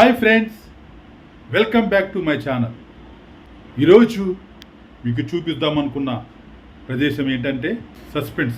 Hi friends, welcome back to my channel. ఈరోజు మీకు చూపిద్దామనుకున్న ప్రదేశం ఏంటంటే సస్పెన్స్.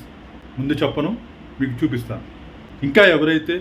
ముందు చెప్పను, మీకు చూపిస్తాను. ఇంకా ఎవరైతే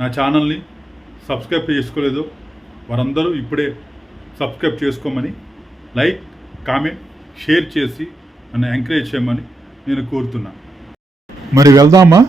నా ఛానల్ని సబ్స్క్రైబ్ చేసుకోలేదో వారందరూ ఇప్పుడే సబ్స్క్రైబ్ చేసుకోమని, లైక్, కామెంట్, షేర్ చేసి నన్ను ఎంకరేజ్ చేయమని నేను కోరుతున్నాను. మరి వెళ్దామా?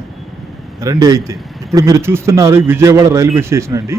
రండి. అయితే ఇప్పుడు మీరు చూస్తున్నారు విజయవాడ రైల్వే స్టేషన్ అండి.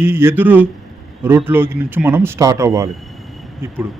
ఈ ఎదురు రోడ్లోకి నుంచి మనం స్టార్ట్ అవ్వాలి. ఇప్పుడు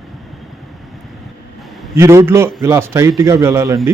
ఈ రోడ్లో ఇలా స్ట్రైట్గా వెళ్ళాలండి.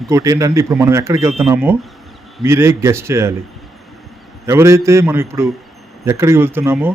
ఇంకోటి ఏంటంటే ఇప్పుడు మనం ఎక్కడికి వెళ్తున్నామో మీరే గెస్ట్ చేయాలి. ఎవరైతే మనం ఇప్పుడు ఎక్కడికి వెళ్తున్నామో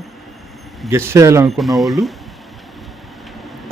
గెస్ట్ చేయాలనుకున్న వాళ్ళు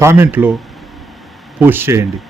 కామెంట్లో పోస్ట్ చేయండి.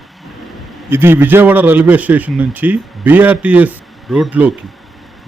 ఇది విజయవాడ రైల్వే స్టేషన్ నుంచి బీఆర్టీఎస్ రోడ్లోకి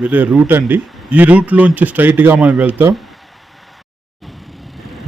వెళ్ళే రూట్ అండి. ఈ రూట్లోంచి స్ట్రైట్గా మనం వెళ్తాం.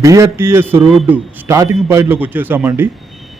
బీఆర్టీఎస్ రోడ్డు స్టార్టింగ్ పాయింట్లోకి వచ్చేసామండి.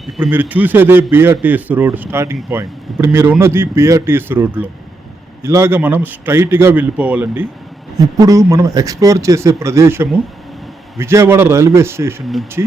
ఇప్పుడు మీరు చూసేదే బీఆర్టీఎస్ రోడ్ స్టార్టింగ్ పాయింట్. ఇప్పుడు మీరు ఉన్నది బీఆర్టీఎస్ రోడ్లో. ఇలాగ మనం స్ట్రైట్గా వెళ్ళిపోవాలండి. ఇప్పుడు మనం ఎక్స్ప్లోర్ చేసే ప్రదేశము విజయవాడ రైల్వే స్టేషన్ నుంచి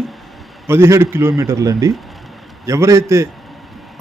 17 కిలోమీటర్లండి. ఎవరైతే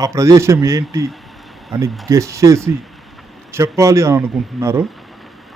ఆ ప్రదేశం ఏంటి అని గెస్ట్ చేసి చెప్పాలి అని అనుకుంటున్నారో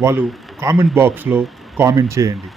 వాళ్ళు కామెంట్ బాక్స్లో కామెంట్ చేయండి.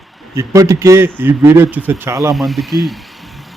ఇప్పటికే ఈ వీడియో చూసే చాలామందికి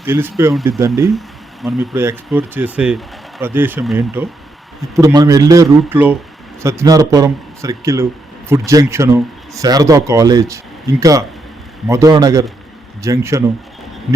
తెలిసిపోయి ఉంటుందండి మనం ఇప్పుడు ఎక్స్ప్లోర్ చేసే ప్రదేశం ఏంటో. ఇప్పుడు మనం వెళ్ళే రూట్లో Satyanarayanapuram circle, food junction, Sharada college, ఇంకా మధురానగర్ జంక్షను,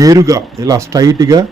నేరుగా ఇలా స్ట్రైట్గా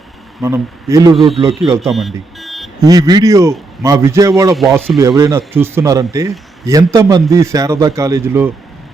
మనం ఏలూరు రోడ్లోకి వెళ్తామండి. ఈ వీడియో మా విజయవాడ వాసులు ఎవరైనా చూస్తున్నారంటే ఎంతమంది శారదా కాలేజీలో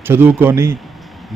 చదువుకొని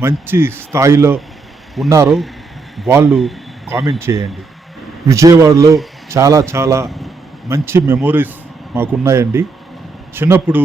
మంచి స్థాయిలో ఉన్నారో వాళ్ళు కామెంట్ చేయండి. విజయవాడలో చాలా మంచి మెమోరీస్ మాకున్నాయండి. చిన్నప్పుడు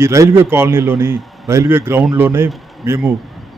ఈ రైల్వే కాలనీలోని రైల్వే గ్రౌండ్లోనే మేము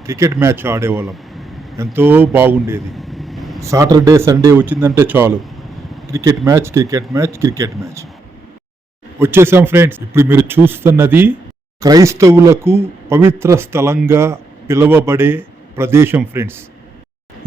క్రికెట్ మ్యాచ్ ఆడేవాళ్ళం. ఎంతో బాగుండేది. సాటర్డే సండే వచ్చిందంటే చాలు క్రికెట్ మ్యాచ్. వచ్చేసాం ఫ్రెండ్స్. ఇప్పుడు మీరు చూస్తున్నది క్రైస్తవులకు పవిత్ర స్థలంగా పిలువబడే ప్రదేశం ఫ్రెండ్స్.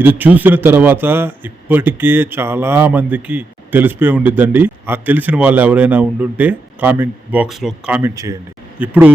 ఇది చూసిన తర్వాత ఇప్పటికే చాలా మందికి తెలిసిపోయి ఉండిద్దండి. ఆ తెలిసిన వాళ్ళు ఎవరైనా ఉండుంటే కామెంట్ బాక్స్లో కామెంట్ చేయండి. ఇప్పుడు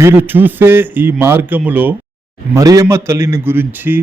మీరు చూసే ఈ మార్గములో మరియమ్మ తల్లిని గురించి,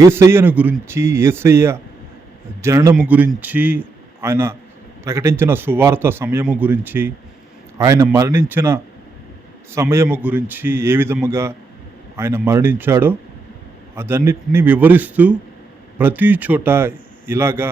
యేసయ్యను గురించి, యేసయ్య జననము గురించి, ఆయన ప్రకటించిన సువార్త సమయము గురించి, ఆయన మరణించిన సమయము గురించి, ఏ విధముగా ఆయన మరణించాడో అదన్నిటినీ వివరిస్తూ ప్రతి చోట ఇలాగా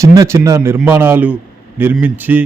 చిన్న నిర్మాణాలు నిర్మించి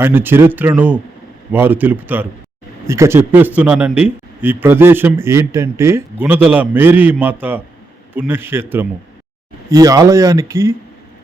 ఆయన చరిత్రను వారు తెలుపుతారు. ఇక చెప్పేస్తున్నానండి. ఈ ప్రదేశం ఏంటంటే గుణదల మేరీ మాత పుణ్యక్షేత్రము. ఈ ఆలయానికి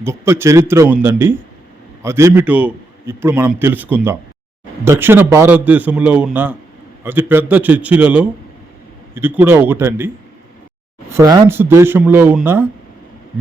గొప్ప చరిత్ర ఉందండి. అదేమిటో ఇప్పుడు మనం తెలుసుకుందాం. దక్షిణ భారతదేశంలో ఉన్న అతిపెద్ద చర్చిలలో ఇది కూడా ఒకటండి. ఫ్రాన్స్ దేశంలో ఉన్న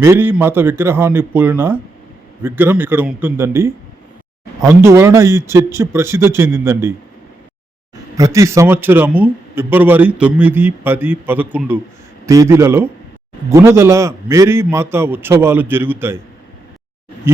మేరీ మాత విగ్రహాన్ని పోలిన విగ్రహం ఇక్కడ ఉంటుందండి. అందువలన ఈ చర్చి ప్రసిద్ధి చెందిందండి. ప్రతి సంవత్సరము ఫిబ్రవరి 9, 10, 11 తేదీలలో గుణదల మేరీ మాత ఉత్సవాలు జరుగుతాయి.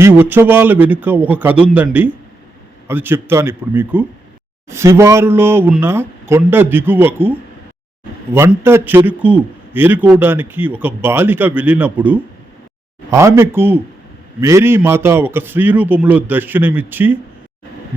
ఈ ఉత్సవాల వెనుక ఒక కథ ఉందండి. అది చెప్తాను ఇప్పుడు మీకు. శివారులో ఉన్న కొండ దిగువకు వంట చెరుకు ఏరుకోవడానికి ఒక బాలిక వెళ్ళినప్పుడు ఆమెకు మేరీ మాత ఒక స్త్రీ రూపంలో దర్శనమిచ్చి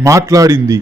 మాట్లాడింది.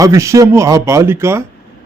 ఆ విషయము ఆ బాలిక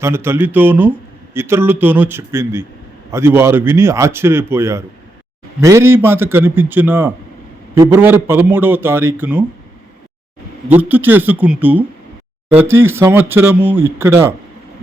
తన తల్లితోనూ ఇతరులతోనూ చెప్పింది. అది వారు విని ఆశ్చర్యపోయారు. మేరీ మాత కనిపించిన ఫిబ్రవరి 13వ తారీఖును గుర్తు చేసుకుంటూ ప్రతి సంవత్సరము ఇక్కడ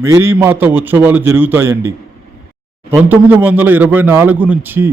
మేరీమాత ఉత్సవాలు జరుగుతాయండి. 1924 నుంచి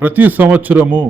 ప్రతి సంవత్సరము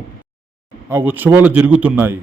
ఆ ఉత్సవాలు జరుగుతున్నాయి.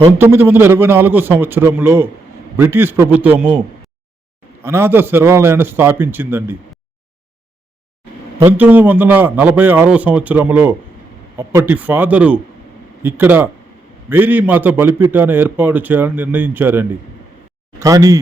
1924 సంవత్సరంలో బ్రిటిష్ ప్రభుత్వము అనాథ శరణాలయాన్ని స్థాపించిందండి. 1946 సంవత్సరంలో అప్పటి ఫాదరు ఇక్కడ మేరీమాత బలిపీఠాన్ని ఏర్పాటు చేయాలని నిర్ణయించారండి. కానీ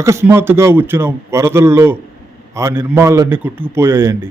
అకస్మాత్తుగా వచ్చిన వరదలలో ఆ నిర్మాణాలన్నీ కొట్టుకుపోయాయండి.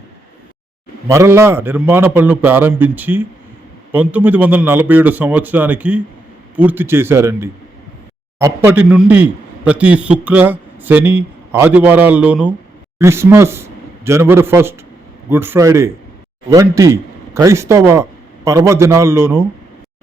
మరలా నిర్మాణ పనులు ప్రారంభించి 1947 సంవత్సరానికి పూర్తి చేశారండి. అప్పటి నుండి ప్రతి శుక్ర, శని, ఆదివారాల్లోనూ క్రిస్మస్, జనవరి 1, గుడ్ ఫ్రైడే వంటి క్రైస్తవ పర్వదినాల్లోనూ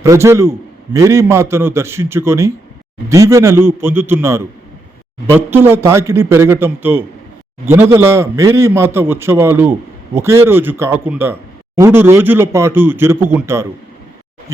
ప్రజలు మేరీమాతను దర్శించుకొని దీవెనలు పొందుతున్నారు. భక్తుల తాకిడి పెరగటంతో గుణదల మేరీమాత ఉత్సవాలు ఒకే రోజు కాకుండా 3 రోజుల పాటు జరుపుకుంటారు.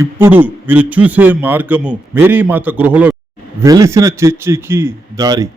ఇప్పుడు మీరు చూసే మార్గము మేరీమాత గృహలో వెలిసిన చర్చికి దారి.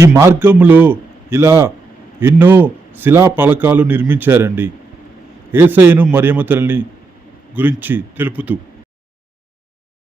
ఈ మార్గంలో ఇలా ఎన్నో శిలా పలకాలు నిర్మించారండి, యేసయ్యను మరియమ్మ తల్లిని గురించి తెలుపుతూ.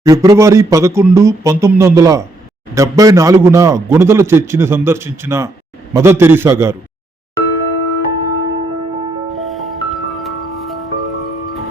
ఫిబ్రవరి 11, 1974న గుణదల చర్చిని సందర్శించిన మదర్ తెరీసా గారు.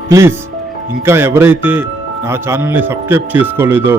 ప్లీజ్ ఇంకా ఎవరైతే నా ఛానల్ని సబ్స్క్రైబ్ చేసుకోలేదో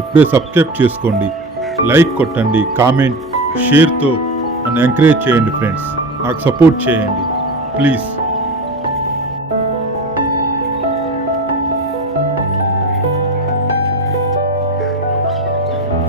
ఇప్పుడే సబ్స్క్రైబ్ చేసుకోండి, లైక్ కొట్టండి, కామెంట్, షేర్తో నన్ను ఎంకరేజ్ చేయండి ఫ్రెండ్స్, నాకు సపోర్ట్ చేయండి ప్లీజ్.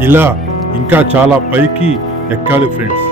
ఇలా ఇంకా చాలా పైకి ఎక్కాలి ఫ్రెండ్స్.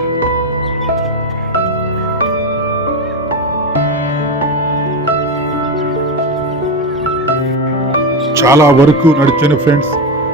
చాలా వరకు నడిచాను ఫ్రెండ్స్,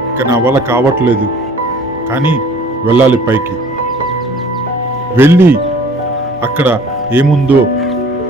ఇక నా వల్ల కావట్లేదు, కానీ వెళ్ళాలి పైకి. వెళ్ళి అక్కడ ఏముందో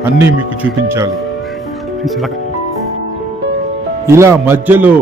అన్నీ మీకు చూపించాలి. ఇలా మధ్యలో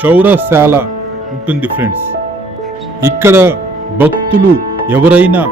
శౌరశాల ఉంటుంది ఫ్రెండ్స్. ఇక్కడ భక్తులు ఎవరైనా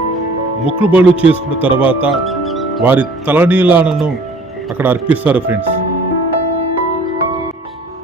మొక్కుబడులు చేసుకున్న తర్వాత వారి తలనీలాలను అక్కడ అర్పిస్తారు ఫ్రెండ్స్.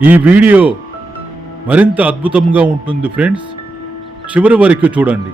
ఈ వీడియో మరింత అద్భుతంగా ఉంటుంది ఫ్రెండ్స్, చివరి వరకు చూడండి.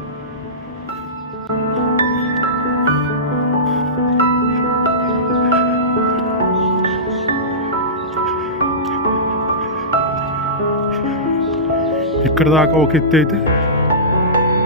ఇక్కడ దాకా ఒక ఎత్తు అయితే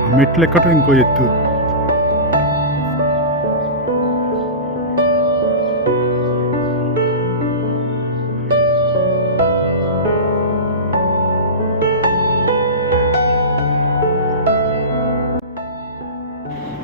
ఆ మెట్లు ఎక్కటం ఇంకో ఎత్తు.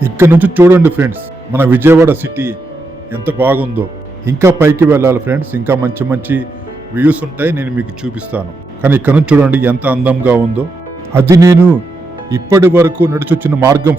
ఇక్కడ నుంచి చూడండి ఫ్రెండ్స్, మన విజయవాడ సిటీ ఎంత బాగుందో. ఇంకా పైకి వెళ్ళాలి ఫ్రెండ్స్, ఇంకా మంచి మంచి వ్యూస్ ఉంటాయి, నేను మీకు చూపిస్తాను. కానీ ఇక్కడ నుంచి చూడండి ఎంత అందంగా ఉందో. అది నేను ఇప్పటి వరకు నడిచొచ్చిన మార్గం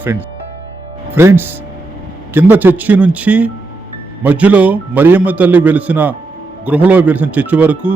ఫ్రెండ్స్. కింద చర్చి నుంచి మధ్యలో మరియమ్మ తల్లి వెలిసిన గృహలో వెలిసిన చర్చి వరకు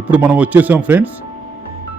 ఇప్పుడు మనం వచ్చేసాం ఫ్రెండ్స్.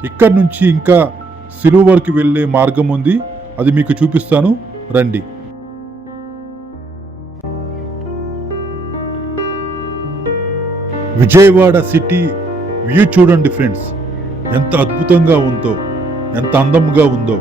ఇక్కడ నుంచి ఇంకా సిలువ వరకు వెళ్ళే మార్గం ఉంది, అది మీకు చూపిస్తాను రండి. విజయవాడ సిటీ వ్యూ చూడండి ఫ్రెండ్స్, ఎంత అద్భుతంగా ఉందో, ఎంత అందంగా ఉందో.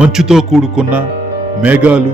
మంచుతో కూడుకున్న మేఘాలు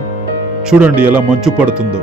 చూడండి ఎలా మంచు పడుతుందో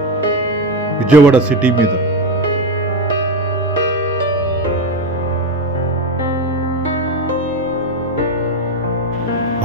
విజయవాడ సిటీ మీద.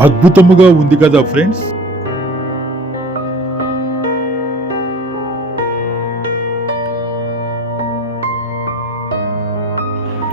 అద్భుతముగా ఉంది కదా ఫ్రెండ్స్.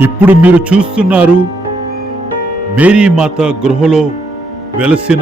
ఇప్పుడు మీరు చూస్తున్నారు మేరీ మాత గృహలో వెలసిన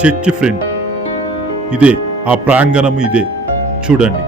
చర్చి ఫ్రెండ్. ఇదే ఆ ప్రాంగణం, ఇదే చూడండి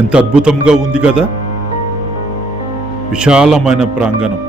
ఎంత అద్భుతంగా ఉంది కదా. విశాలమైన ప్రాంగణం.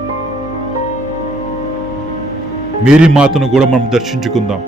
మేరీ మాతను కూడా మనం దర్శించుకుందాం.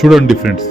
చూడండి ఫ్రెండ్స్.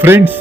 ఫ్రెండ్స్,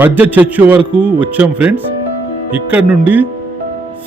మధ్య చర్చి వరకు వచ్చాం ఫ్రెండ్స్. ఇక్కడ నుండి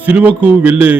సిలువకు వెళ్ళే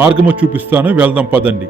మార్గము చూపిస్తాను, వెళ్దాం పదండి.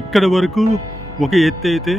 ఇక్కడ వరకు ఒక ఎత్తు అయితే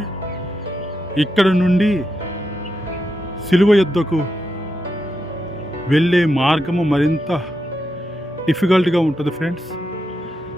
ఇక్కడ నుండి సిలువ యొద్దకు వెళ్ళే మార్గము మరింత డిఫికల్ట్గా ఉంటుంది ఫ్రెండ్స్.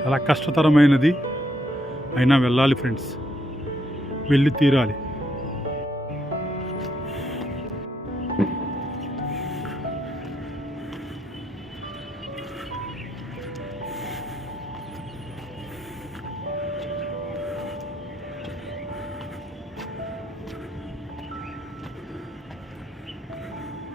చాలా కష్టతరమైనది, అయినా వెళ్ళాలి ఫ్రెండ్స్, వెళ్ళి తీరాలి.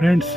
ఫ్రెండ్స్,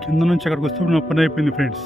కింద నుంచి అక్కడికి వస్తే నా పని అయిపోయింది ఫ్రెండ్స్.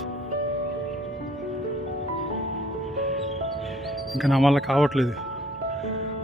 ఇంకా నా వల్ల కావట్లేదు,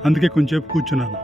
అందుకే కొంచెంసేపు కూర్చున్నాను.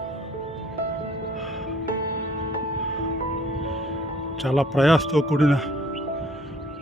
చాలా ప్రయాసతో కూడిన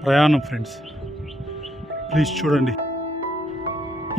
ప్రయాణం ఫ్రెండ్స్. ప్లీజ్ చూడండి,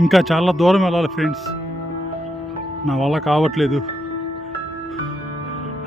ఇంకా చాలా దూరం వెళ్ళాలి ఫ్రెండ్స్, నా వల్ల కావట్లేదు.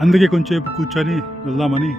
అందుకే కొంచెంసేపు కూర్చొని వెళ్దామని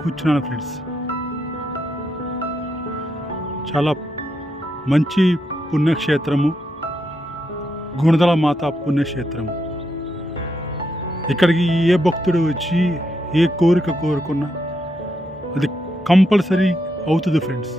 కూర్చున్నాను ఫ్రెండ్స్. చాలా మంచి పుణ్యక్షేత్రము, గుణదల మాత పుణ్యక్షేత్రము. ఇక్కడికి ఏ భక్తుడు వచ్చి ఏ కోరిక కోరుకున్నా అది కంపల్సరీ అవుతుంది ఫ్రెండ్స్.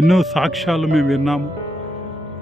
ఎన్నో సాక్ష్యాలు మేము విన్నాము,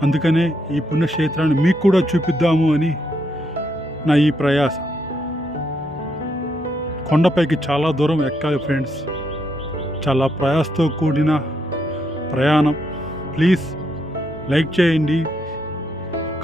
అందుకనే ఈ పుణ్యక్షేత్రాన్ని మీకు కూడా చూపిద్దాము అని నా ఈ ప్రయాస. కొండపైకి చాలా దూరం ఎక్కాలి ఫ్రెండ్స్, చాలా ప్రయాసతో కూడిన ప్రయాణం. ప్లీజ్ లైక్ చేయండి,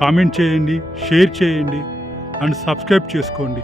కామెంట్ చేయండి, షేర్ చేయండి అండ్ సబ్స్క్రైబ్ చేసుకోండి.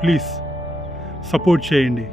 ప్లీజ్ సపోర్ట్ చేయండి.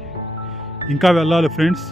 ఇంకా వెళ్ళాలి ఫ్రెండ్స్,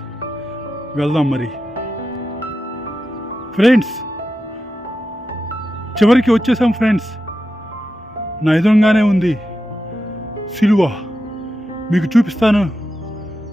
వెళ్దాం మరి. ఫ్రెండ్స్, చివరికి వచ్చేసాం ఫ్రెండ్స్. నా ఎదురుగానే ఉంది సిలువ, మీకు చూపిస్తాను,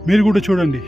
మీరు కూడా చూడండి.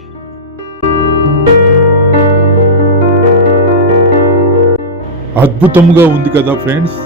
అద్భుతంగా ఉంది కదా ఫ్రెండ్స్.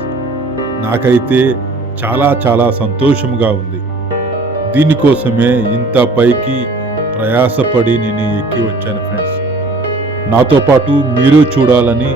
నాకైతే చాలా చాలా సంతోషంగా ఉంది. దీనికోసమే ఇంత పైకి ప్రయాసపడి నేను ఎక్కి వచ్చాను ఫ్రెండ్స్. నాతో పాటు మీరు చూడాలని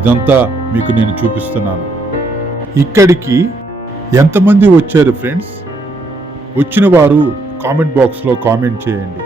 ఇదంతా మీకు నేను చూపిస్తున్నాను. ఇక్కడికి ఎంతమంది వచ్చారు ఫ్రెండ్స్? వచ్చిన వారు కామెంట్ బాక్స్లో కామెంట్ చేయండి.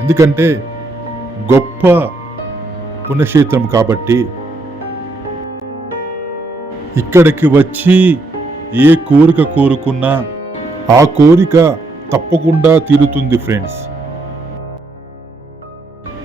ఎందుకంటే గొప్ప పుణ్యక్షేత్రం కాబట్టి ఇక్కడికి వచ్చి ఏ కోరిక కోరుకున్నా ఆ కోరిక తప్పకుండా తీరుతుంది ఫ్రెండ్స్.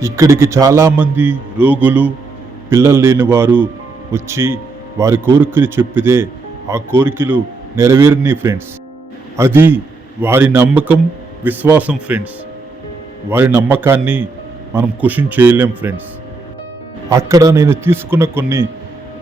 ఇక్కడికి చాలామంది రోగులు, పిల్లలు లేని వారు వచ్చి వారి కోరికలు చెప్పితే ఆ కోరికలు నెరవేరినాయి ఫ్రెండ్స్. అది వారి నమ్మకం, విశ్వాసం ఫ్రెండ్స్. వారి నమ్మకాన్ని మనం క్వశ్చన్ చేయలేం ఫ్రెండ్స్. అక్కడ నేను తీసుకున్న కొన్ని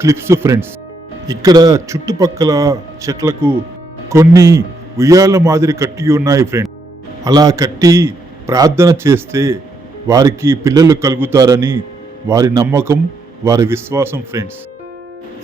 క్లిప్స్ ఫ్రెండ్స్. ఇక్కడ చుట్టుపక్కల చెట్లకు కొన్ని ఉయ్యాల మాదిరి కట్టి ఉన్నాయి ఫ్రెండ్స్. అలా కట్టి ప్రార్థన చేస్తే వారికి పిల్లలు కలుగుతారని వారి నమ్మకం, వారి విశ్వాసం ఫ్రెండ్స్.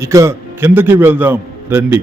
ఇక కిందకి వెళ్దాం రండి.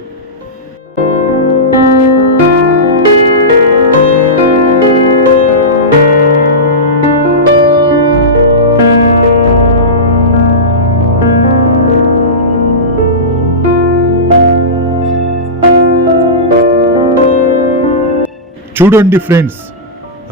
చూడండి ఫ్రెండ్స్,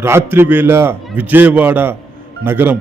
రాత్రి వేళ విజయవాడ నగరం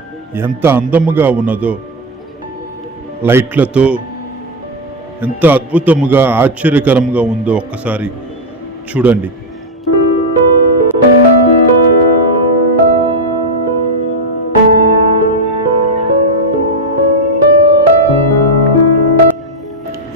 ఎంత అందముగా ఉన్నదో, లైట్లతో ఎంత అద్భుతముగా ఆశ్చర్యకరంగా ఉందో ఒక్కసారి చూడండి.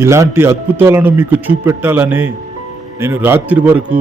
ఇలాంటి అద్భుతాలను మీకు చూపెట్టాలనే నేను రాత్రి వరకు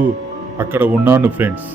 అక్కడ ఉన్నాను ఫ్రెండ్స్.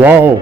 వావ్,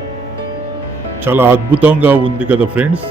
చాలా అద్భుతంగా ఉంది కదా ఫ్రెండ్స్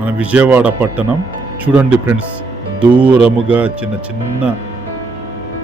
మన విజయవాడ పట్టణం. చూడండి ఫ్రెండ్స్, దూరముగా చిన్న చిన్న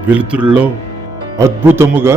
వెలుతురులో అద్భుతముగా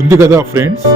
ఉంది కదా ఫ్రెండ్స్.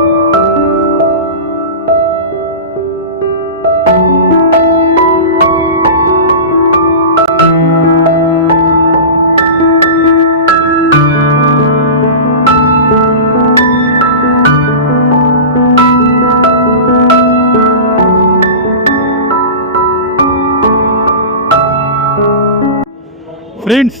ఫ్రెండ్స్,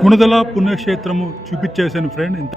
కుణదల పుణ్యక్షేత్రము చూపించేశాను ఫ్రెండ్.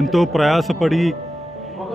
ఎంతో ప్రయాసపడి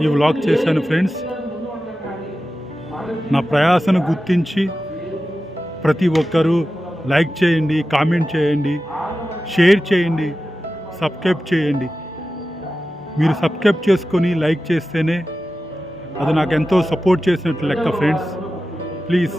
ఈ వ్లాగ్ చేశాను ఫ్రెండ్స్. నా ప్రయాసను గుర్తించి ప్రతి ఒక్కరూ లైక్ చేయండి, కామెంట్ చేయండి, షేర్ చేయండి, సబ్స్క్రైబ్ చేయండి. మీరు సబ్స్క్రైబ్ చేసుకొని లైక్ చేస్తేనే అది నాకు ఎంతో సపోర్ట్ చేసినట్లు లెక్క ఫ్రెండ్స్. ప్లీజ్,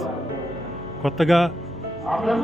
కొత్తగా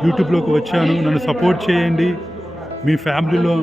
యూట్యూబ్లోకి వచ్చాను, నన్ను సపోర్ట్ చేయండి. మీ ఫ్యామిలీలో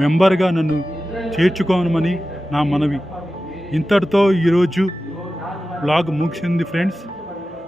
మెంబర్గా నన్ను చేర్చుకోమని నా మనవి. ఇంతటితో ఈరోజు వ్లాగ్ ముగిసింది ఫ్రెండ్స్.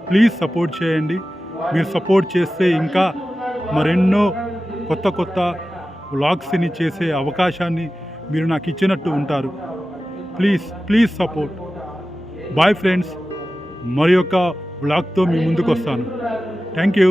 ప్లీజ్ సపోర్ట్ చేయండి. మీరు సపోర్ట్ చేస్తే ఇంకా మరెన్నో కొత్త కొత్త వ్లాగ్స్ని చేసే అవకాశాన్ని మీరు నాకు ఇచ్చినట్టు ఉంటారు. Please support. Bye friends. మరి యొక్క వ్లాగ్తో మీ ముందుకు వస్తాను. Thank you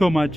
so much.